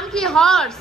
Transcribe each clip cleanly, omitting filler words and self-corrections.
নাম কি? হর্স।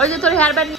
ওই যে তোর হেয়ার ব্যান্ড।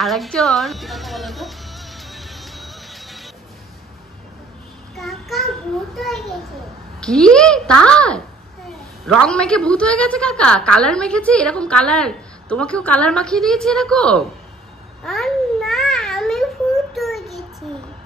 আরেকজন কি তার রং মেখে ভূত হয়ে গেছে কাকা? কালার মেখেছে এরকম কালার? তোমাকেও কালার মাখিয়ে দিয়েছে এরকম?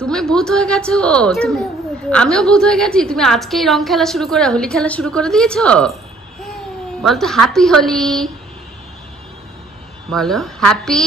তুমি ভূত হয়ে গেছো? আমিও ভূত হয়ে গেছি। তুমি আজকেই রং খেলা শুরু করে হোলি খেলা শুরু করে দিয়েছো? বলতো হ্যাপি হোলি, বলো হ্যাপি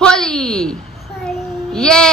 হোলি। ইয়ে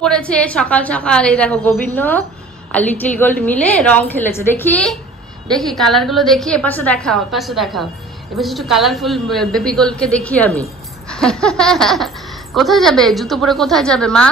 পড়েছে সকাল সকাল। এই দেখো গোবিন্দ আর লিটল গোল্ড মিলে রং খেলেছে। দেখি দেখি কালার গুলো দেখি। এপাশে দেখাও, এপাশে দেখাও, এপাশে একটু কালারফুল বেবি গোল্ডকে দেখি আমি। কোথায় যাবে জুতো পরে? কোথায় যাবে মা?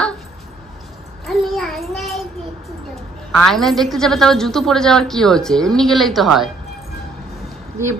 আয়নায় দেখতে যাবে? তবে জুতো পরে যাওয়ার কি হয়েছে? এমনি গেলেই তো হয়।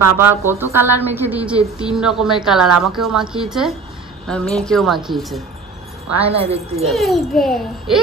বাবা কত কালার মেখে দিয়েছে, 3 রকমের কালার। আমাকেও মাখিয়েছে, মেয়েকেও মাখিয়েছে। আয়নায় দেখতে যাবে।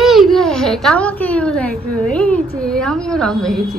এই দেখ আমাকেও দেখো, এই যে আমিও রং মেখেছি।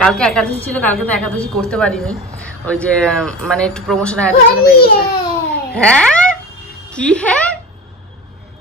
কালকে একাদশী ছিল, কালকে তো একাদশী করতে পারিনি। ওই যে মানে একটু প্রমোশন হ্যাঁ কি? হ্যাঁ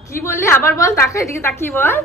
কি বললি আবার বল? তাকাই দিকে তাকিয়ে বল,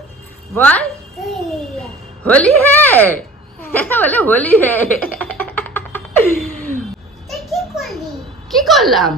বল হোলি হ্যাঁ। বলে হোলি হ্যাঁ। কি করলাম?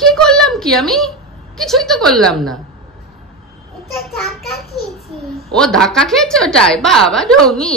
কি করলাম? কি আমি কিছুই তো করলাম না। ও ধাক্কা খেয়েছে ওটাই? বাবা ঢঙ্গি।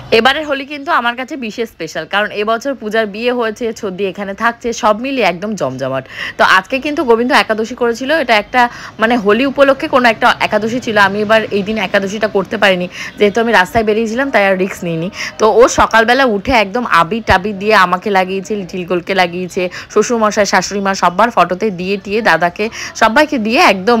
এবারের হোলি কিন্তু আমার কাছে বিশেষ স্পেশাল, কারণ এবছর পূজার বিয়ে হয়েছে, ছদ্দি এখানে থাকছে, সব মিলিয়ে একদম জমজমাট। তো আজকে কিন্তু গোবিন্দ একাদশী করেছিল। এটা একটা মানে হোলি উপলক্ষে কোনো একটা একাদশী ছিল। আমি এবার এই দিন একাদশীটা করতে পারিনি, যেহেতু আমি রাস্তায় বেরিয়েছিলাম, তাই আর রিস্ক নিইনি। তো ও সকালবেলা উঠে একদম আবির টাবির দিয়ে আমাকে লাগিয়েছে, লিটিল গোলকে লাগিয়েছে, শ্বশুরমশাই শাশুড়ি মা সবার ফটোতে দিয়ে টিয়ে, দাদাকে সবাইকে দিয়ে একদম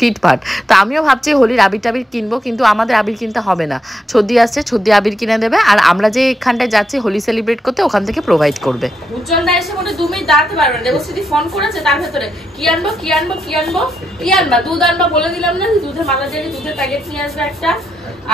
ফিটফাট। তো আমিও ভাবছি হোলির আবির টাবির কিনবো, কিন্তু আমাদের আবির কিনতে হবে না। ছদ্দি আসছে, ছদ্দি আবির কিনে দেবে, আর আমরা যে এখানটায় যাচ্ছি হোলি সেলিব্রেট করতে, ওখান থেকে প্রোভাইড করবে। উজ্জ্বল দা এসে মনে 2 মিনিট দাঁড়াতে পারবে না। দেবশ্রী ফোন করেছে, তার ভেতরে কি আনবো কি আনবো কি আনবো কি আনবা? দুধ আনবা বলে দিলাম না, দুধের মালা দিয়ে দুধের প্যাকেট নিয়ে আসবে একটা।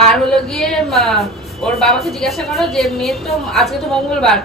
আর হলো গিয়ে ওর বাবাকে জিজ্ঞাসা করো যে মেয়ে তো আজকে তো মঙ্গলবার,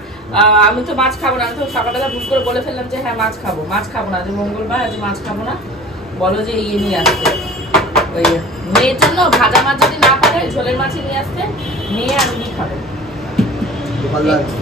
আমি তো মাছ খাবো না। আমি তো সকালবেলা ভুল করে বলে ফেললাম যে হ্যাঁ মাছ খাবো। মাছ খাবো না, আজ মঙ্গলবার, আজ মাছ খাবো না। বলো যে ইয়ে নিয়ে আসতে, ওই মেয়ের জন্য ভাজা মাছ যদি না পারে ঝোলের মাছই নিয়ে আসতে। মেয়ে আর উনি খাবে।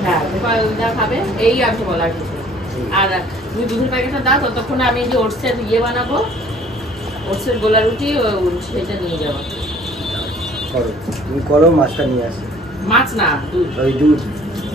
হ্যাঁ গোপালদা খাবে, এই আছে বলার কিছু। আর তুমি দুধের প্যাকেটটা দাও, ততক্ষণ আমি যে ওটসের ইয়ে বানাবো, ওটসের গোলা রুটি, সেটা নিয়ে যাবো। তুমি করো, মাছটা নিয়ে আসো। মাছ না দুধ। ওই দুধ।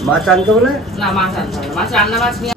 মাছ আনতে বলে না, মাছ আনতে হবে। মাছ রান্না মাছ নিয়ে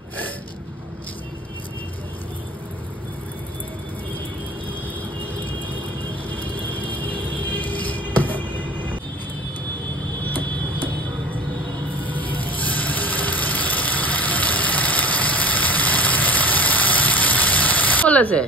বলেছে।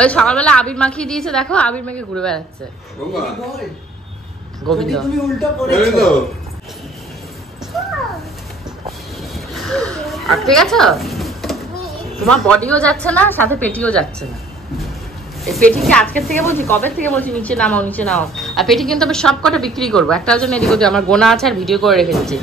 ওই সকালবেলা আবির মাখিয়ে দিয়েছে, দেখো আবির মেখে ঘুরে বেড়াচ্ছে গোবিন্দ। তুমি উল্টা পড়েছো। আর ঠিক আছে, তোমার বডিও যাচ্ছে না, সাথে পেটিও যাচ্ছে না। এই পেটিকে আজকের থেকে বলছি, কবে থেকে বলছি নিচে নামাও নিচে নামাও। আর পেটি কিন্তু আমি সব কটা বিক্রি করবো, একটার জন্য এদিকে আমার গোনা আছে আর ভিডিও করে রেখেছি।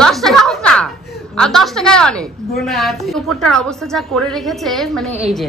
10 টাকা হোক না, আর 10 টাকায় অনেক। উপরটার অবস্থা যা করে রেখেছে, মানে এই যে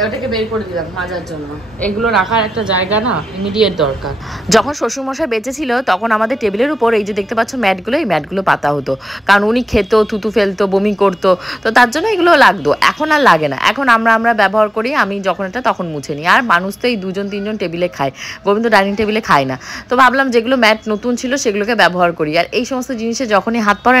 ওটাকে বের করে দিলাম মাজার জন্য। এগুলো রাখার একটা জায়গা না ইমিডিয়েট দরকার। যখন শ্বশুরমশাই বেঁচে ছিল, তখন আমাদের টেবিলের উপর এই যে দেখতে পাচ্ছ ম্যাটগুলো, এই ম্যাটগুলো পাতা হতো, কারণ উনি খেতো, থুতু ফেলতো, বমি করতো, তো তার জন্য এগুলো লাগতো। এখন আর লাগে না, এখন আমরা ব্যবহার করি। আমি যখন এটা তখন মুছে নিই। আর মানুষ তো এই 2-3 টেবিলে খায়, গোবিন্দ ডাইনিং টেবিলে খায় না। তো ভাবলাম যেগুলো ম্যাট নতুন ছিল সেগুলোকে ব্যবহার করি। আর এই সমস্ত জিনিসে যখনই হাত পড়ে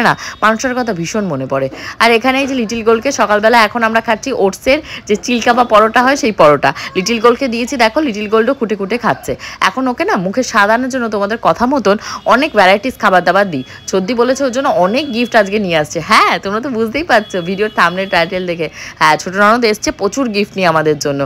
না, মানুষের কথা ভীষণ মনে পড়ে। আর এখানে এই যে লিটিল গোলকে সকালবেলা এখন আমরা খাচ্ছি ওটসের যে চিল কাবাব বা পরোটা হয় সেই পরোটা লিটিল গোল্ডকে দিয়েছি। দেখো লিটিল গোল্ডও খুঁটে খুঁটে খাচ্ছে। এখন ওকে না মুখে স্বাদ আনার জন্য তোমাদের কথা মতন অনেক ভ্যারাইটিস খাবার দাবার দিই। সর্দি বলেছে ওর জন্য অনেক গিফট আজকে নিয়ে আসছে। হ্যাঁ তোমরা তো বুঝতেই পারছো ভিডিওর থাম্বনেল টাইটেল দেখে। হ্যাঁ ছোট ননদ এসছে প্রচুর গিফট নিয়ে আমাদের জন্য,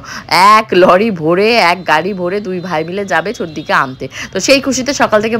এক লরি ভরে এক গাড়ি ভরে দুই ভাই মিলে যাবে সর্দিকে আনতে। তো সেই খুশিতে সকাল থেকে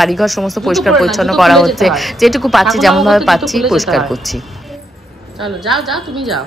বাড়িঘর সমস্ত পরিষ্কার পরিচ্ছন্ন করা হচ্ছে, যেটুকু পাচ্ছি যেমন ভাবে পাচ্ছি পরিষ্কার করছি। চলো যাও যাও তুমি যাও,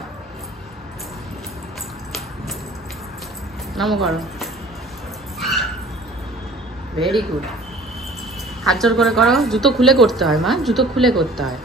নামো করো। ভেরি গুড, হাত জোর করে করো। জুতো খুলে করতে হয় মা, জুতো খুলে করতে হয়।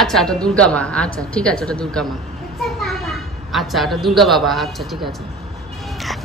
আচ্ছা ওটা দুর্গা মা, আচ্ছা ঠিক আছে ওটা দুর্গা মা, আচ্ছা ওটা দুর্গা বাবা, আচ্ছা ঠিক আছে।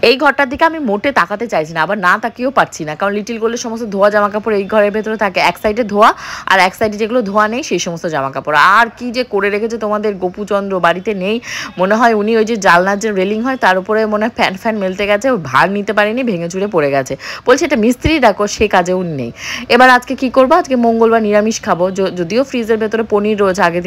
এই ঘরটার দিকে আমি মোটে তাকাতে চাইছি না, আবার না তাকিয়েও পারছি না, কারণ লিটিল গোল্ডের সমস্ত ধোয়া জামা কাপড় এই ঘরের ভেতরে থাকে। এক সাইডে ধোয়া আর এক সাইডে যেগুলো ধোয়া নেই সেই সমস্ত জামা কাপড়। আর কি যে করে রেখেছে তোমাদের গোপুচন্দ্র, বাড়িতে নেই মনে হয়। উনি ওই যে জালনার যে রেলিং হয় তার উপরে মনে হয় ফ্যান মেলতে গেছে, ভার নিতে পারিনি, ভেঙে চুরে পড়ে গেছে। বলছে এটা মিস্ত্রি ডাকো, সে কাজে উনি নেই। এবার আজকে কি করবো, আজকে মঙ্গলবার নিরামিষ খাবো, যদিও ফ্রিজের ভেতরে পনির রয়েছে আগের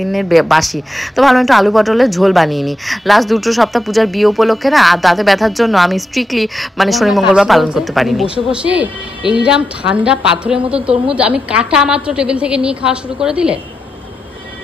দিনের বাসি, তো ভাবলাম একটু আলু পটলের ঝোল বানিয়ে নিই। লাস্ট 2 সপ্তাহ পূজার বিয়ে উপলক্ষে না আর দাঁতে ব্যথার জন্য আমি স্ট্রিক্টলি মানে শনি মঙ্গলবার পালন করতে পারিনি। বসে বসে এইরকম ঠান্ডা পাথরের মতো তরমুজ আমি কাটা মাত্র টেবিল থেকে নিয়ে খাওয়া শুরু করে দিলে।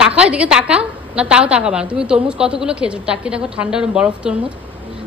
তাকা এদিকে, তাকা না, তাও তাকাবা না। তুমি তরমুজ কতগুলো খেয়েছো, টাকি দেখো ঠান্ডা বরফ তরমুজ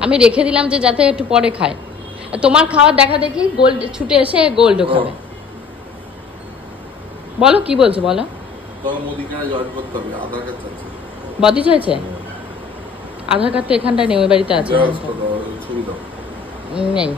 আমি রেখে দিলাম যে যাতে একটু পরে খায়। তোমার খাওয়ার দেখা দেখি গোল্ড ছুটে এসে গোল্ডও খাবে। বলো কি বলছো বলো। বদি চাইছে আধার কার্ড তো এখানটায় নেই, ওই বাড়িতে আছে। নেই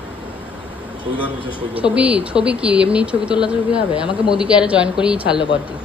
ছবি কি এমনি ছবি তোলা ছবি হবে? আমাকে মোদি কেয়ারে জয়েন করেই ছাড়লো বডি।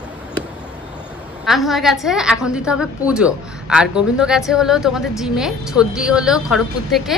গান হয়ে গেছে, এখন দিতে হবে পুজো। আর গোবিন্দ গেছে হলো তোমাদের জিমে, ছদ্দি হলো খড়গপুর থেকে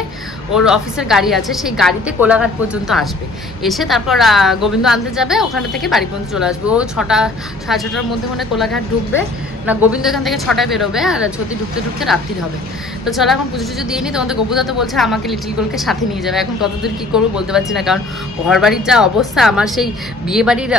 ওর অফিসের গাড়ি আছে, সেই গাড়িতে কোলাঘাট পর্যন্ত আসবে, এসে তারপর গোবিন্দ আনতে যাবে, ওখানে থেকে বাড়ি পর্যন্ত চলে আসবে। ও 6টা সাড়ে 6টার মধ্যে মনে কোলাঘাট ঢুকবে না, গোবিন্দ এখান থেকে 6টায় বেরোবে আর ছদ্দি ঢুকতে ঢুকতে রাত্রির হবে। তো চলো এখন পুজো টুজো দিয়ে নিই। তোমাদের গোপুদা তো বলছে আমাকে লিটিল গোলকে সাথে নিয়ে যাবে, এখন কতদূর কী করবো বলতে পারছি না, কারণ ঘর বাড়ির যা অবস্থা, আমার সেই বিয়ে বাড়ির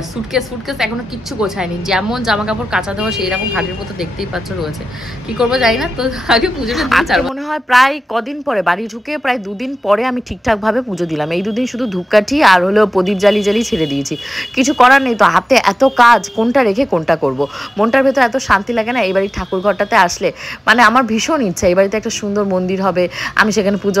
সুটকেস এখনো কিচ্ছু গোছায়নি, যেমন জামা কাপড় কাঁচা দেওয়া সেই রকম খাটের মতো দেখতেই পাচ্ছ রয়েছে, কি করবো জানি না। তো আগে পুজোটা আজকে মনে হয় প্রায় কদিন পরে বাড়ি ঢুকে প্রায় 2 দিন পরে আমি ঠিকঠাকভাবে পুজো দিলাম। এই 2 দিন শুধু ধূপকাঠি আর হলো প্রদীপ জ্বালি ছেড়ে দিয়েছি, কিছু করার নেই তো, হাতে এত কাজ, কোনটা রেখে কোনটা করব। মনটার ভেতর এত শান্তি লাগে না এই বাড়ির ঠাকুর ঘরটাতে আসলে, মানে আমার ভীষণ ইচ্ছা এই বাড়িতে একটা সুন্দর মন্দির হবে, আমি সেখানে পুজো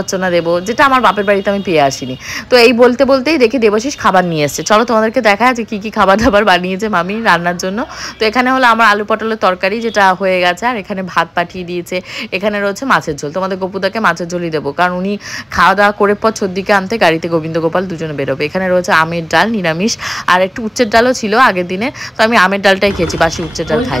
অর্চনা দেবো, যেটা আমার বাপের বাড়িতে আমি পেয়ে আসিনি। তো এই বলতেই দেখি দেবাশিস খাবার নিয়ে এসছে। চলো তোমাদেরকে দেখা আছে কি কি খাবার দাবার বানিয়েছে মামি রান্নার জন্য। তো এখানে হলো আমার আলু পটলের তরকারি যেটা হয়ে গেছে, আর এখানে ভাত পাঠিয়ে দিয়েছে, এখানে রয়েছে মাছের ঝোল। তোমাদের গোপুদাকে মাছের ঝোলই দেবো, কারণ উনি খাওয়া দাওয়া করে পর ছদ্দিকে আনতে গাড়িতে গোবিন্দ গোপাল দুজনে বেরোবে। এখানে রয়েছে আমের ডাল নিরামিষ, আর একটু উচ্ছের ডালও ছিল আগের দিনে, তো আমি আমের ডালটাই খেয়েছি, বাসি উচ্ছের ডাল খাই।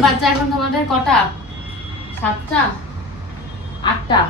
এখন তোমাদের কটা, 7টা 8টা।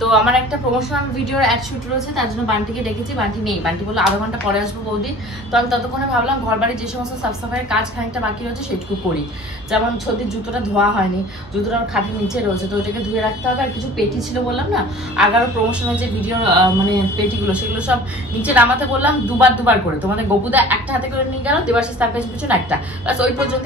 তো আমার একটা প্রমোশনাল ভিডিওর অ্যাড শুট রয়েছে, তার জন্য বান্টিকে ডেকেছি, বান্টি নেই, বান্টি বললো আধা ঘন্টা পরে আসবো বৌদি। তো আমি ততক্ষণে ভাবলাম ঘর বাড়ির যে সমস্ত সাফ সাফাইয়ের কাজ খানিকটা বাকি রয়েছে সেটুকু করি। যেমন ছদির জুতোটা ধোয়া হয়নি, জুতোটা খাটের নিচে রয়েছে, তো ওটাকে ধুয়ে রাখতে হবে। আর কিছু পেটি ছিল বললাম না, আগারও প্রমোশনাল যে ভিডিও মানে পেটিগুলো, সেগুলো সব নিচে নামাতে বললাম দুবার করে। তোমাদের গোপুদা একটা হাতে করে নিয়ে গেল, দেবাশিস তার পিছনে একটা, ব্যাস ওই পর্যন্ত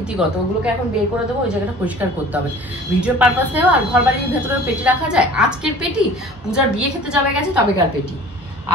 ইতিগত। ওগুলোকে এখন বের করে দেবো, ওই জায়গাটা পরিষ্কার করতে হবে ভিডিওর পারপাসেও। আর ঘর বাড়ির ভেতরে পেটি রাখা যায়, আজকের পেটি পূজার বিয়ে খেতে যাবে গেছে তবেকার পেটি।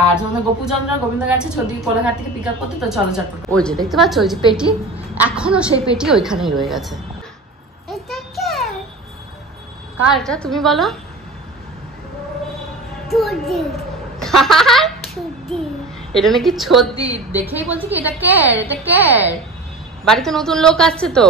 আর তোমাদের গোপুচন্দ্র গোবিন্দ গেছে ছদ্দিকে কোলাঘাট থেকে পিক আপ করতে, তো চলো চটপট। ওই যে দেখতে পাচ্ছ ওই যে পেটি, এখনো সেই পেটি ওইখানেই রয়ে গেছে। কার এটা তুমি বলো? এটা নাকি ছদ্দি, দেখেই বলছি কি এটা কে, এটা কে? বাড়িতে নতুন লোক আসছে তো,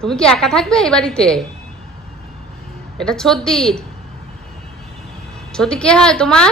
তুমি কি একা থাকবে এই বাড়িতে? এটা ছদ্দির। ছদ্দি কে হয় তোমার?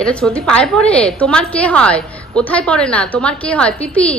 এটা ছদ্দি পায়ে পড়ে, তোমার কে হয়? কোথায় পড়ে না, তোমার কে হয়? পিপি,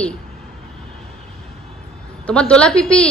তোমার দোলা পিপি।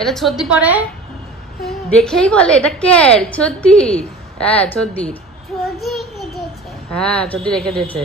এটা ছদ্দি পড়ে, দেখেই বলে এটা কে? ছদ্দি। হ্যাঁ ছদ্দি, হ্যাঁ ছদ্দি রেখে দিয়েছে।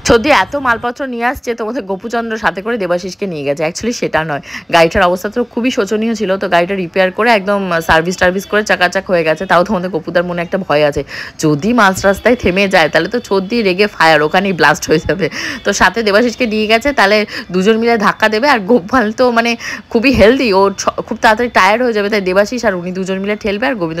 যদি এত মালপত্র নিয়ে আসছে তোমাদের গোপুচন্দ্র সাথে করে দেবাশিসকে নিয়ে গেছে, অ্যাকচুয়ালি সেটা নয়, গাড়িটার অবস্থা তো খুবই শোচনীয় ছিল, তো গাড়িটা রিপেয়ার করে একদম সার্ভিস করে চাকাচাক হয়ে গেছে। তাও তোমাদের গোপুদার মনে একটা ভয় আছে, যদি মাঝ রাস্তায় থেমে যায় তাহলে তো ছর্দি রেগে ফায়ার, ওখানেই ব্লাস্ট হয়ে যাবে। তো সাথে দেবাশিসকে নিয়ে গেছে, তাহলে দুজন মিলে ধাক্কা দেবে, আর গোপাল তো মানে খুবই হেলদি, ও খুব তাড়াতাড়ি টায়ার্ড হয়ে যাবে, তাই দেবাশিস আর উনি দুজন মিলে ঠেলবে আর গোবিন্দ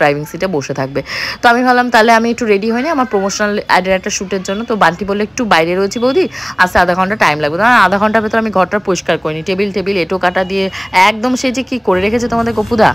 ড্রাইভিং সিটে বসে থাকবে। তো আমি ভাবলাম তাহলে আমি একটু রেডি হয়নি আমার প্রমোশনাল অ্যাডের একটা শ্যুটের জন্য। তো বান্টি বললে একটু বাইরে রয়েছি বৌদি, আসতে আধা ঘন্টা টাইম লাগবে। তো আধা ঘন্টার ভেতর আমি ঘরটা পরিষ্কার করিনি, টেবিল এটো কাটা দিয়ে একদম সে যে কি করে রেখেছে তোমাদের গোপুদা।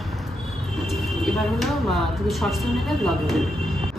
এবার হলো তুমি শর্টস নেবে, ব্লগ নেবে,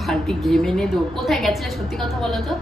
বান্টি গেমে নে দো। কোথায় গেছিলে সত্যি কথা বলো তো,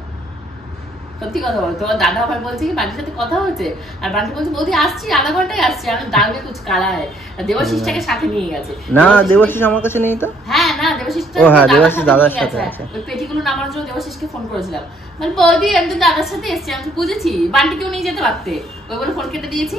সত্যি কথা বলো। তোমার দাদা আবার বলছে কি বান্টির সাথে কথা হয়েছে, আর বান্টি বলছে বৌদি আসছি, আধা ঘন্টায় আসছি। আমি দাঁড় মে কুছ কালা হয়, দেবাশিসটাকে সাথে নিয়ে গেছে। না দেবাশিস আমার কাছে নেই তো। হ্যাঁ না দেবাশিস তো, ও হ্যাঁ দেবাশিস দাদার সাথে আছে। ওই পেটিগুলো নামার জন্য দেবাশিসকে ফোন করেছিলাম, মানে বৌদি আমি তো দাদার সাথে এসেছি। আমি তো বুঝেছি বান্টিকেও নিয়ে যেতে পারতে, ওই বলে ফোন কেটে দিয়েছি।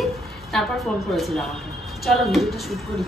তারপর ফোন করেছিলাম আমাকে, চলো ভিডিওটা শুট করি,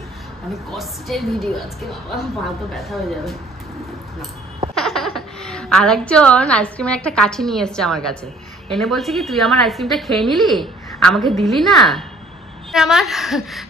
অনেক কষ্টের ভিডিও আজকে, বাবা পা তো ব্যথা হয়ে যাবে। আর একজন আইসক্রিমের একটা কাঠি নিয়ে এসছে আমার কাছে, এনে বলছে কি তুই আমার আইসক্রিমটা খেয়ে নিলি, আমাকে দিলি না। আমার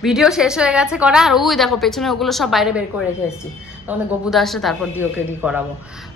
ভিডিও শেষ হয়ে গেছে করা, আর ওই দেখো পেছনে ওগুলো সব বাইরে বের করে রেখে এসেছি। তখন গোপুদা আসলে তারপর দিয়ে ওকে রেডি করাবো,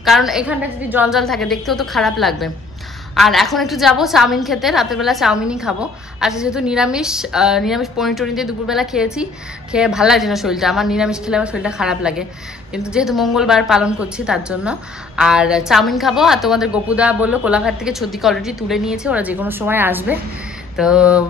কারণ এখানটা যদি জঞ্জাল থাকে দেখতেও তো খারাপ লাগবে। আর এখন একটু যাবো চাউমিন খেতে, রাতের বেলা চাউমিনই খাবো। আজকে যেহেতু নিরামিষ পনির টনি দিয়ে দুপুরবেলা খেয়েছি, খেয়ে ভালো লাগছে না শরীরটা আমার, নিরামিষ খেলে আমার শরীরটা খারাপ লাগে, কিন্তু যেহেতু মঙ্গলবার পালন করছি তার জন্য। আর চাউমিন খাবো। আর তোমাদের গোপুদা বললো কোলাঘাট থেকে ছদ্দিকে অলরেডি তুলে নিয়েছে, ওরা যে কোনো সময় আসবে, তো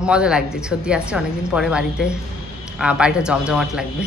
মজা লাগছে, ছদ্দি আসছে অনেকদিন পরে বাড়িতে, বাড়িটা জমজমাট লাগবে।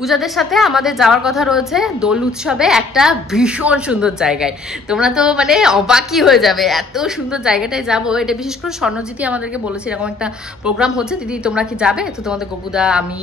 পূজাদের সাথে আমাদের যাওয়ার কথা রয়েছে দোল উৎসবে একটা ভীষণ সুন্দর জায়গায়, তোমরা তো মানে অবাকই হয়ে যাবে, এত সুন্দর জায়গাটায় যাবো। এটা বিশেষ করে স্বর্ণজিৎই আমাদেরকে বলেছে এরকম একটা প্রোগ্রাম হচ্ছে, দিদি তোমরা কি যাবে? তো তোমাদের গোপুদা, আমি,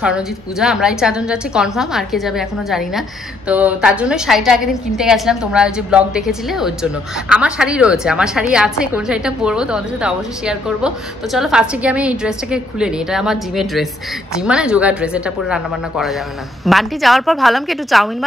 স্বর্ণজিৎ, পূজা, আমরাই চারজন যাচ্ছি কনফার্ম, আর কে যাবে এখনো জানি না। তো তার জন্য শাড়িটা আগের দিন কিনতে গেছিলাম, তোমরা যে ব্লগ দেখেছিলে ওর জন্য। আমার শাড়ি রয়েছে, আমার শাড়ি আছে, কোন শাড়িটা পরবো তোমাদের সাথে অবশ্যই শেয়ার করবো। তো চলো ফার্স্টে গিয়ে আমি এই ড্রেসটাকে খুলে নিই, এটা আমার জিমের ড্রেস, জিম মানে যোগা ড্রেস, এটা পরে রান্নাবান্না করা যাবে না। বান্টি যাওয়ার পর ভাবলাম কি একটু চাউমিন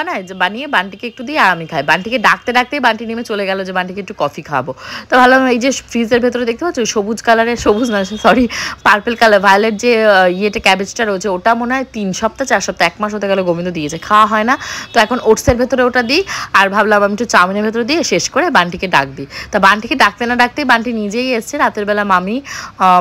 বানিয়ে বান্টিকে একটু দিয়ে আর আমি খাই। বান্টিকে ডাকতেই বান্টি নেমে চলে গেল যে বান্টিকে একটু কফি খাবো। তো ভাবলাম এই যে ফ্রিজের ভেতরে দেখতে পাচ্ছ সবুজ কালারের, সবুজ না সরি পার্পল কালার ভায়োলেট যে ইয়েটা ক্যাবেজটা রয়েছে, ওটা মনে হয় 3 সপ্তাহ 4 সপ্তাহ 1 মাস হতে গেলে গোবিন্দ দিয়েছে, খাওয়া হয় না। তো এখন ওটসের ভেতরে ওটা দিই, আর ভাবলাম আমি একটু চাউমিনের ভেতরে দিয়ে শেষ করে বান্টিকে ডাক দিই। তা বান্টিকে ডাকতে না ডাকতেই বান্টি নিজেই এসছে। রাতের বেলা মামি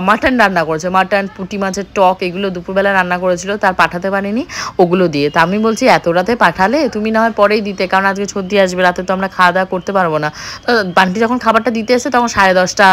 মাটন রান্না করেছে, মাটন, পুঁটি মাছের টক, এগুলো দুপুরবেলা রান্না করেছিল, তার পাঠাতে পারিনি ওগুলো দিয়ে। তা আমি বলছি এত রাতে পাঠালে তুমি না হয় পরেই দিতে, কারণ আজকে ছর্দি আসবে, রাতে তো আমরা খাওয়া দাওয়া করতে পারবো না। তো বান্টি যখন খাবারটা দিতে এসে তখন 10:30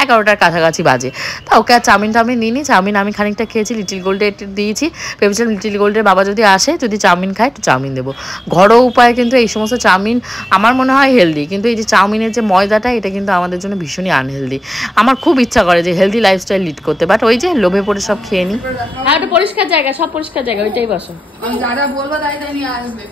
11টার কাছাকাছি বাজে। তা ওকে আর চাউমিন দিইনি, চাউমিন আমি খানিকটা খেয়েছি, লিটিল গোল্ডে দিয়েছি, ভেবেছিলাম লিটিল গোল্ডের বাবা যদি আসে যদি চাউমিন খায় একটু চাউমিন দেবো। ঘরোয়া উপায়ে কিন্তু এই সমস্ত চাউমিন আমার মনে হয় হেলদি, কিন্তু এই যে চাউমিনের যে ময়দাটা এটা কিন্তু আমাদের জন্য ভীষণই আনহেলদি। আমার খুব ইচ্ছা করে যে হেলদি লাইফস্টাইল লিড করতে, বাট ওই যে লোভে পড়ে সব খেয়ে নিই। হ্যাঁ ওটা পরিষ্কার জায়গা, সব পরিষ্কার জায়গা, ওইটাই বসো। আমি দাদা বলবো তাই নিয়ে আসবে।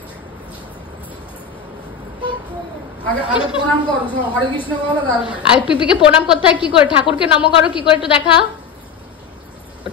আগে প্রণাম করো, হরে কৃষ্ণ বলো তারপরে। আর পিপিকে প্রণাম করতে হয় কি করে, ঠাকুরকে নম করো কি করে একটু দেখাও।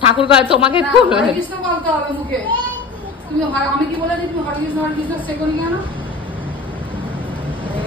ঠাকুর তোমাকে হরে কৃষ্ণ বলতে হবে মুখে। তুমি আমি কি বলে দিই, তুমি হরে কৃষ্ণ শেখনি কেন?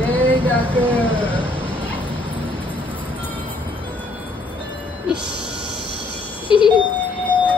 এই দেখো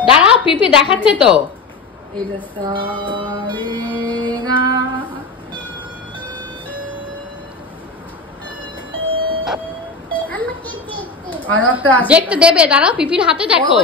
দাঁড়াও পিপি দেখাচ্ছে তো। দেখতে দেবে, দাঁড়াও পিপির হাতে দেখো।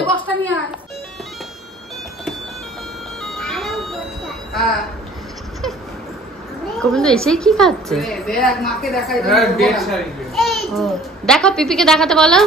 গোবিন্দ এসেই কি খাচ্ছে দেখো, পিপিকে দেখাতে বলো।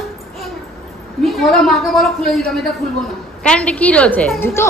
মাকে বলো খুলে দিতাম, এটা খুলবো না। প্যান্টে কি রয়েছে, জুতো?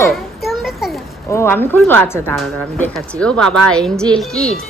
ও আমি খুলবো, আচ্ছা দাঁড়া আমি দেখাচ্ছি। ও বাবা এঞ্জেল কিডস,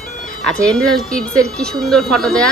আচ্ছা এঞ্জেল কিডস এর কি সুন্দর ফটো দেয়া।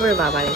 ওরে বাবা রে,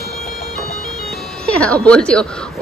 বলছি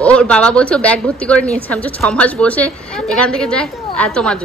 ওর বাবা বলছে ও ব্যাগ ভর্তি করে নিয়েছে। আমি 6 মাস বসে এখান থেকে যাই। তোমার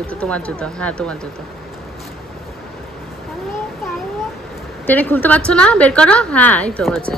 জুতো, হ্যাঁ তোমার জুতো। টেনে খুলতে পারছো না, বের করো। হ্যাঁ এই তো হচ্ছে।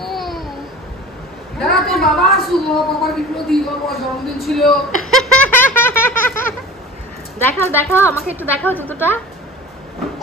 দেখাও আমাকে একটু দেখাও জুতোটা।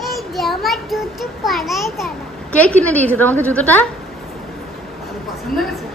এই যে আমার জুতো পরাই দাঁড়া। কে কিনে দিয়েছে তোমাকে জুতোটা? পছন্দ হয়েছে?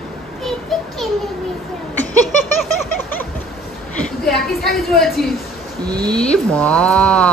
তুই একই সাইজ রয়েছিস। ই মা,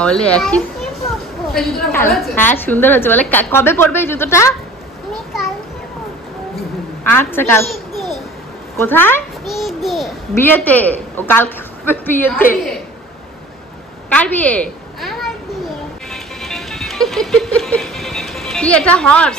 বলে একই। এই জুতোটা ভালো আছে? হ্যাঁ সুন্দর হচ্ছে। বলে কবে পরবে এই জুতোটা? আচ্ছা কাল। কোথায়? বিয়েতে। ও কালকে পরবে বিয়েতে। কার বিয়ে? কি এটা হর্স?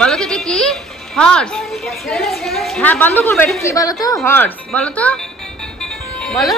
বলো তো এটা কি? হর্স। হ্যাঁ বন্ধ করবে। এটা কি বলো তো? হর্স বলো তো, বলো।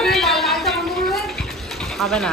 হবে না।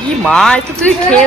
কি মা, এটা তুই খেয়ে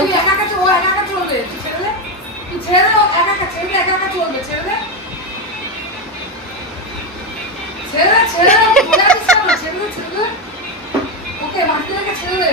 ওকে মাটি রেখে ছেড়ে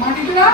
মাটি দিলা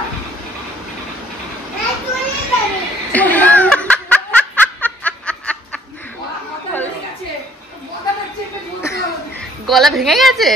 গলা ভেঙে গেছে।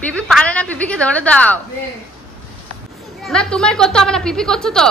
পিপি পারে না, পিপিকে ধরে দাও। না তোমায় করতে হবে না, পিপি করছো তো।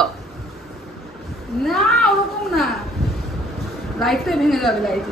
না ওরকম না, লাইটটা ভেঙে যাবে। লাইট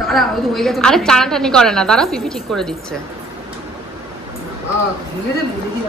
দাঁড়া, ওই তো হয়ে গেছে। আরে টানাটানি করে না, দাঁড়া পিপি ঠিক করে দিচ্ছে। ভেঙে দে, বলে দিই।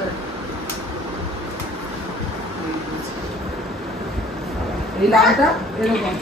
এই লাইটটা এরকম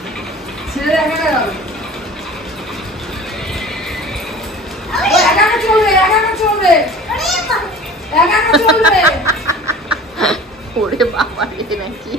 ছেড়ে একা যাবে। একা চলবে, একা চলবে, একা চলবে। ওরে বাবা রে, নাকি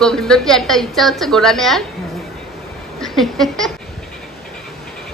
গোবিন্দ কি একটা ইচ্ছা হচ্ছে ঘোড়া নেয়ার?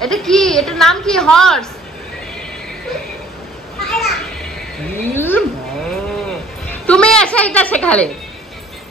এটা কি? এটার নাম কি? হর্স। তুমি এসে এটা শেখালে।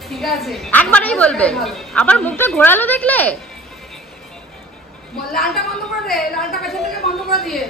ঠিক আছে, একবারই বলবে। আবার মুখটা ঘোরালো দেখলে। লালটা বন্ধ করে দে, লালটা পেছন থেকে বন্ধ করে দিয়ে।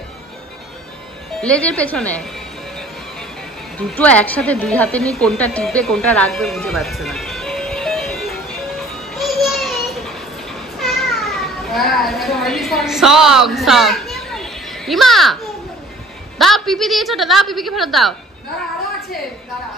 লেজের পেছনে দুটো একসাথে দুই হাতে নিয়ে কোনটা টিপে কোনটা রাখবে বুঝতে পারছে না। সং সং ইমা দাও, পিপি দিয়েছো ওটা দাও, পিপিকে ফেরত দাও। দাঁড়া, আরো আছে, দাঁড়া।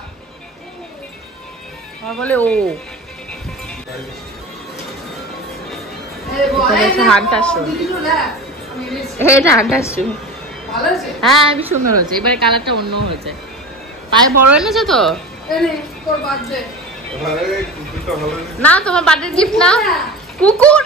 আর বলে ও হ্যাঁ আমি সুন্দর হয়েছে। এবারে কালারটা অন্য হয়েছে। পায়ে বড় এনেছো তো? না তোমার বার্থডে গিফট না, কুকুর।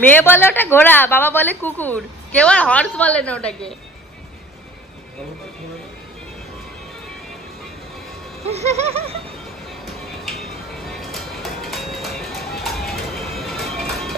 মেয়ে বলে ওটা ঘোড়া, বাবা বলে কুকুর। কেউ আর হর্স বলে না ওটাকে।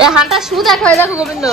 এ হাঁটা শু দেখো, দেখো গোবিন্দ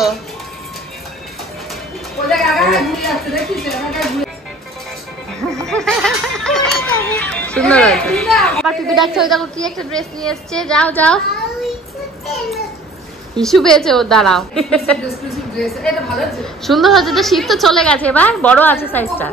সুন্দর হয়েছে। আবার পিপি ডাকছে, ওই দেখো কি একটা ড্রেস নিয়ে এসছে। যাও যাও, ইস্যু পেয়েছে ও। দাঁড়াও, সুন্দর হয়েছে তো। শীত তো চলে গেছে, এবার বড় আছে সাইজটা,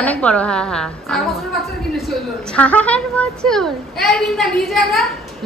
অনেক বড়। হ্যাঁ হ্যাঁ 4 বছর।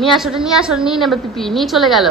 নিয়ে আসো, নিয়ে আসো, নিয়ে নেবে পিপি, নিয়ে চলে গেল।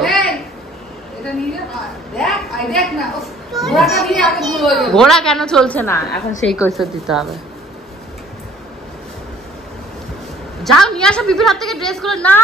ঘোড়া কেন চলছে না এখন সেই কৈফিয়ত দিতে হবে। যাও নিয়ে আসো পিপির হাত থেকে ড্রেস গুলো। না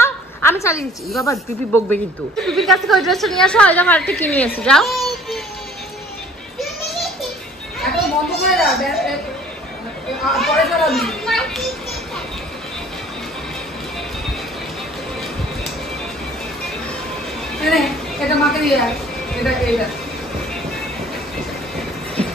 আমি চালিয়ে দিচ্ছি বাবা, পিপি বকবে কিন্তু। পিপির কাছ থেকে ওই ড্রেসটা নিয়ে আসো। ওই দেখো আরেকটা কিনে এসে যাও।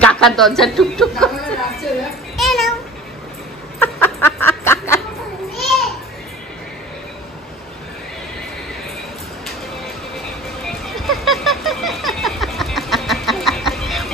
কাকার দরজা টুকটুক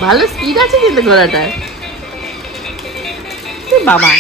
ভালো স্পিড আছে কিন্তু ঘোড়াটার। বাবা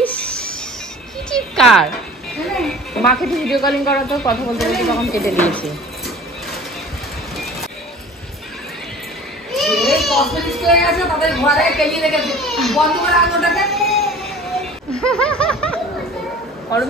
ইস কি চিৎকার। মাকে একটু ভিডিও কলিং করা তো, কথা বলতে বলতে তখন কেটে দিয়েছি।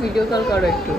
ভিডিও কল করো একটু।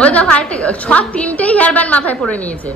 ওই দেখো আরেকটা, সব তিনটেই হেয়ার ব্যান্ড মাথায় পরে নিয়েছে।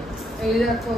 এই দেখো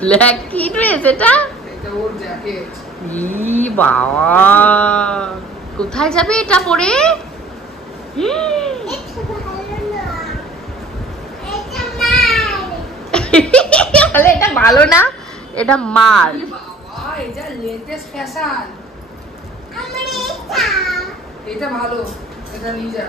ব্ল্যাক কি ড্রেস এটা? এটা ওর জ্যাকেট। ই বাবা, কোথায় যাবে এটা পরে? বলে এটা ভালো না, এটা মার। বাবা এটা লেটেস্ট ফ্যাশন, এটা ভালো, এটা নিয়ে যা।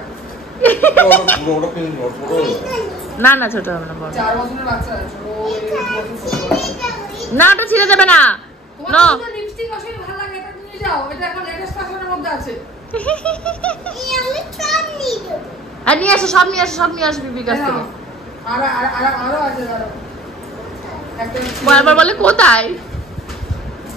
না না ছোট হবে না, বড় 4 বছরের বাচ্চা আছে ও। না ওটা ছিঁড়ে যাবে না। নো তোমার লিপস্টিক আসলে ভালো লাগে, এটা নিয়ে যাও, এটা এখন লেটেস্ট ফ্যাশনের মধ্যে আছে। আর নিয়ে আসো, সব নিয়ে আসো, সব নিয়ে আসো বিবির কাছ থেকে। আরো আছে, আরো একটা বারবার বলে কোথায়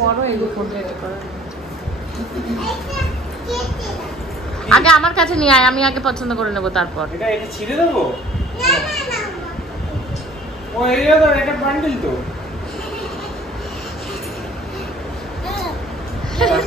বড় এগো ফোন এটা করো। আগে আমার কাছে নিয়ে আয়, আমি আগে পছন্দ করে নেব তারপর। এটা ছিঁড়ে দেবো? ও এইটা তো এটা বান্ডেল তো,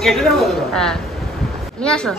কেটে দেবো তো? হ্যাঁ নিয়ে আসো।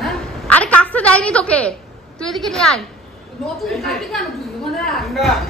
হ্যাঁ আরে কাছে দেয়নি তোকে, তুই এদিকে নিয়ে আয়। নতুন কাটি কেন তুই ওখানে রাখ।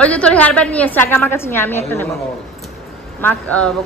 ওই যে তোর হেয়ার ব্যান্ড নিয়ে এসছে, আগে আমার কাছে নিয়ে, আমি একটা নেবো। মা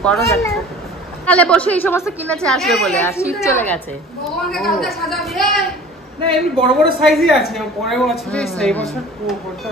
করো যাচ্ছে তাহলে বসে এই সমস্ত কিনেছে আসবে বলে, আর শীত চলে গেছে। ভগবানকে কালকে সাজাবি রে। না এমনি বড় বড় সাইজই আছে, পরের বছর এই বছর করতে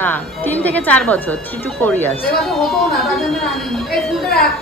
না 3 থেকে 4 বছর, 3 to 4 years। এবার তো হতো না, তার জন্য আনিনি। এই ফুলটা রাখ।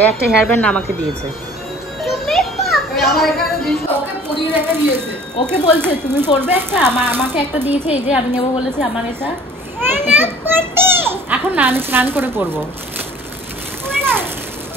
এই একটা হেয়ার ব্যান্ড আমাকে দিয়েছে। এই আমার এখানে জিনিস ওকে পরিয়ে রেখে দিয়েছে। ওকে বলছে তুমি পরবে একটা, আমাকে একটা দিয়েছে, এই যে আমি নেবো বলেছি আমার এটা। এখন না আমি স্নান করে পরবো।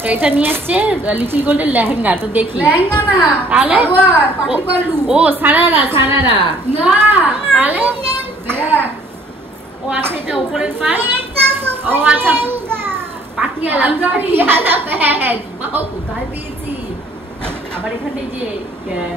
তো এটা নিয়ে এসছে লিটল গোল্ডের লেহেঙ্গা, তো দেখি। লেহেঙ্গা না, তাহলে সালোয়ার, পাটি পাল্লু। ও সারারা সারারা না তাহলে দেখ, ও আচ্ছা এটা উপরের পাশ। ও আচ্ছা পাটিয়ালা পাঞ্জাবি। পাটিয়ালা প্যান্ট, বাহ কোথায় পেয়েছি। আবার এখানে যে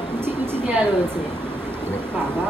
কুচি কুচি দেওয়া রয়েছে। বাবা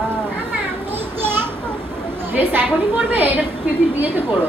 ড্রেস এখনই পরবে? এটা পিপির বিয়েতে পরো।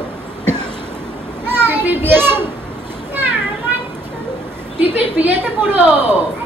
পিপির বিয়ে, পিপির বিয়েতে পরো।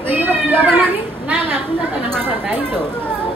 এইগুলো পুরাটা নাকি? না না ফুলাটা না, হাতা, তাই তো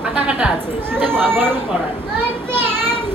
হাতা কাটা আছে, শীতে গরমে পরার।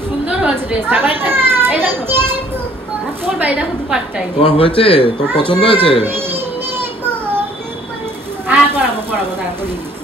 সুন্দর হয়েছে ড্রেসটা। আবার এটা এই দেখো, হ্যাঁ পরবা, এই দেখো দুপাট্টাই। তোমার হয়েছে? তোর পছন্দ হয়েছে? হ্যাঁ পরাবো পরাবো, তারা পরিয়ে দিচ্ছি।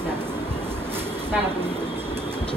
দাঁড়া পরিয়ে দিচ্ছি।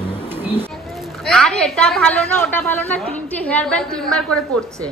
আরে এটা ভালো না, ওটা ভালো না, 3টে হেয়ার ব্যান্ড 3 বার করে পড়ছে।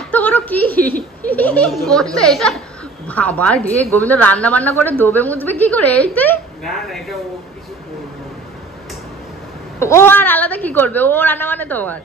এত বড় কি গোবিন্দ এটা, বাবা রে গোবিন্দ রান্না বান্না করে ধোবে মুছবে কি করে? এইতে না না এটা ও কিছু করবে, ও আর আলাদা কি করবে? ও রান্না মানে তোমার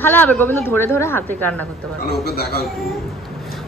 ভালো হবে। গোবিন্দ ধরে ধরে হাতে রান্না করতে পারবে। তাহলে ওকে দেখাও একটু।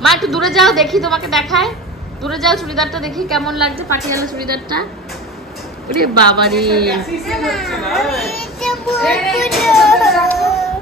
মা একটু দূরে যাও, দেখি তোমাকে দেখায়। দূরে যাও, চুড়িদারটা দেখি কেমন লাগছে, পাটিয়ালা চুড়িদারটা। ওরে বাবা রে,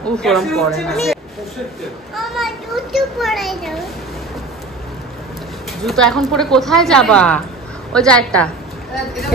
ও গরম পড়ে না। জুতো এখন পরে কোথায় যাবা? ওই জ্যাকেটটা,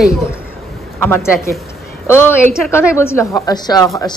এই দেখ আমার জ্যাকেট। ও এইটার কথাই বলছিল,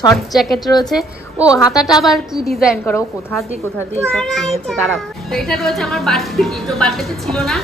শর্ট জ্যাকেট রয়েছে। ও হাতাটা আবার কি ডিজাইন করা, ও কোথা দিয়ে সব কিনেছে। দাঁড়াও, তো এটা রয়েছে আমার বার্থডে গিফট। তো বার্থডেতে ছিল না,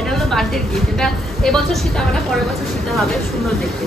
এটা হলো বার্থডে গিফট। এটা এবছর শীতে হবে না, পরের বছর শীতে হবে। সুন্দর দেখতে।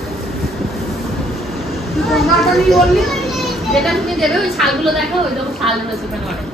যেটা তুমি দেবে ওই শালগুলো দেখো, ওই দেখো শাল রয়েছে ওখানে অনেক।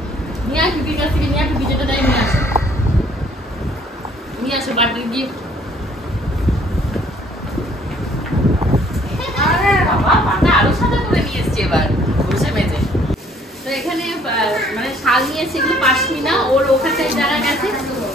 নিয়ে আসি পিপির কাছ থেকে, নিয়ে আসি, যেটা তাই নিয়ে আসো, নিয়ে আসো বার্থডে গিফট। বাবা পাটা আরো সাদা করে নিয়ে এসছে এবার বসে মেজে। তো এখানে মানে শাল নিয়েছে, এগুলো পাশমিনা, ওর ওখানটায় যারা গেছে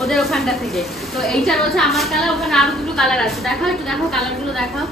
ওদের ওখানটা থেকে। তো এইটা রয়েছে আমার কালার, ওখানে আরো দুটো কালার আছে। দেখো একটু, দেখো কালারগুলো দেখাও।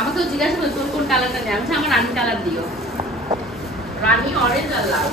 আমাকেও জিজ্ঞাসা করে তোর কোন কালারটা নেই, আমি আমার রানী কালার দিও। রানী অরেঞ্জ আর লাল,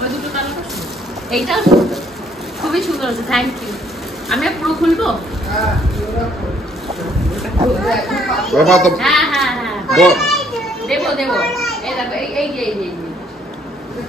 ওই দুটো কালারটা সুন্দর। এইটাও সুন্দর, খুবই সুন্দর হচ্ছে। Thank you. আমি পুরো খুলবো? হ্যাঁ হ্যাঁ হ্যাঁ দেবো দেবো। এই দেখো এই যে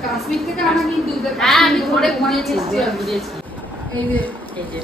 কাশ্মীর থেকে আনা কিন্তু। হ্যাঁ আমি ধরে বুঝিয়েছি বুঝিয়েছি। এই যে এই যে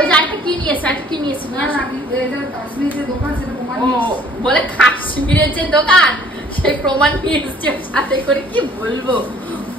ওই যে আরেকটা কি নিয়েছে, আরেকটা কি নিয়েছে? না না, এটা কাশ্মীরের যে দোকান সেটা প্রমাণ ও নিয়েছে। বলে কাশ্মীরের যে দোকান সেই প্রমাণ নিয়ে এসছে সাথে করে, কি বলবো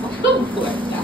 কত ভয়টা।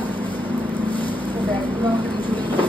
ও ব্যাগগুলো আমাকে দিয়ে চলে গেছে।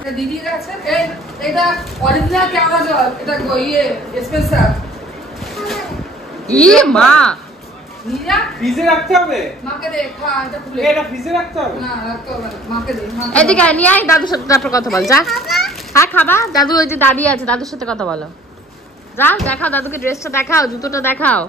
এটা দিদির কাছে এটা অরিজিনাল কেওড়া জল, এটা ইয়ে স্পেশাল। ইয়ে মা, নিরা ফ্রিজে রাখতে হবে? মাকে দে, খা এটা খুলে। এটা ফ্রিজে রাখতে হবে? না রাখতে হবে না, মাকে দে। এদিকে আয়, নিয়ে আয়, দাদুর সাথে তারপর কথা বল যা। হ্যাঁ খাবা, দাদু ওই যে দাঁড়িয়ে আছে, দাদুর সাথে কথা বলো। যা দেখাও দাদুকে, ড্রেসটা দেখাও, জুতোটা দেখাও।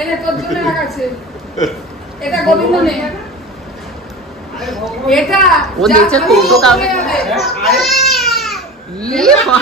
এটা তোর জন্য রাখাছে, এটা গোবিন্দ নে। এটা ও দেখছে কৌটো কাউকে। ইয়ে মা,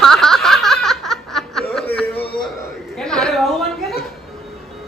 কেন? আরে ভগবান কেন?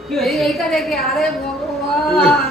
কি হয়েছে? এইটা দেখে আরে ভগবান।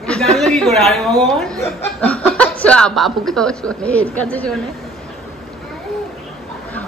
তুমি জানলে কি করে আরে ভগবান? আচ্ছা বাবুকেও শোনে, এর কাছে শোনে,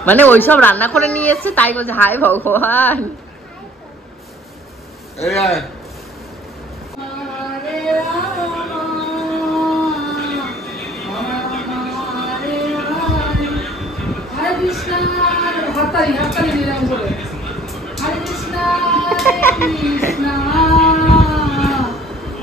মানে ওইসব রান্না করে নিয়ে এসছে তাই বলছে হায় ভগবান। এই আয়। হরে রাম, হরে হরে, হরে কৃষ্ণ, হাততালি নিলাম করে। হরে কৃষ্ণ কৃষ্ণ,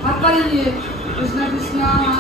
হাততালি দিয়ে কৃষ্ণ কৃষ্ণ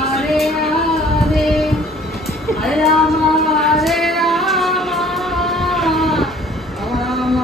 হরে হরে, হরে রাম হরে রাম, রাম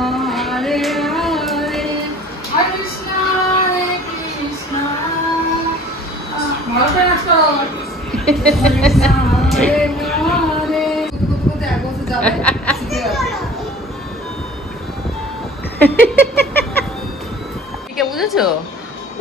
হরে হরে, হরে কৃষ্ণ কৃষ্ণ। ভালো করে নাচ করো। হরে কৃষ্ণ হরে হরে। করতে এক বছর যাবে, শিখে যাবে। ঠিক বুঝেছো?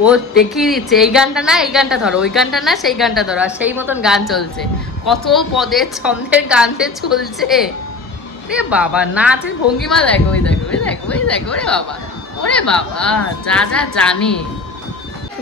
ও দেখিয়ে দিচ্ছে এই গানটা না, এই গানটা ধরো, ওই গানটা না, সেই গানটা ধরো, আর সেই মতন গান চলছে। কত পদের ছন্দের গান যে চলছে রে বাবা, নাচের ভঙ্গিমা দেখো, ওই দেখো, ওই দেখো, ওই দেখো, ওরে বাবা, ওরে বাবা, যা যা জানি।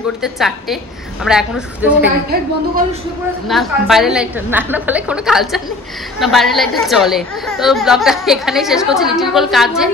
গড়িতে 4টে, আমরা এখনো শুতে তো যাইনি। লাইট ফাইট বন্ধ করে শুয়ে পড়েছে। না বাইরের লাইটটা না, না বলে কোনো কালচার নেই না, বাইরের লাইটটা চলে। তো ব্লগটা এখানেই শেষ করছি। লিটিল গোল কাজে,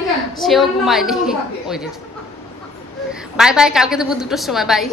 সেও ঘুমায়নি। ওই যে বাই বাই, কালকে দেবো 2টোর সময়, বাই।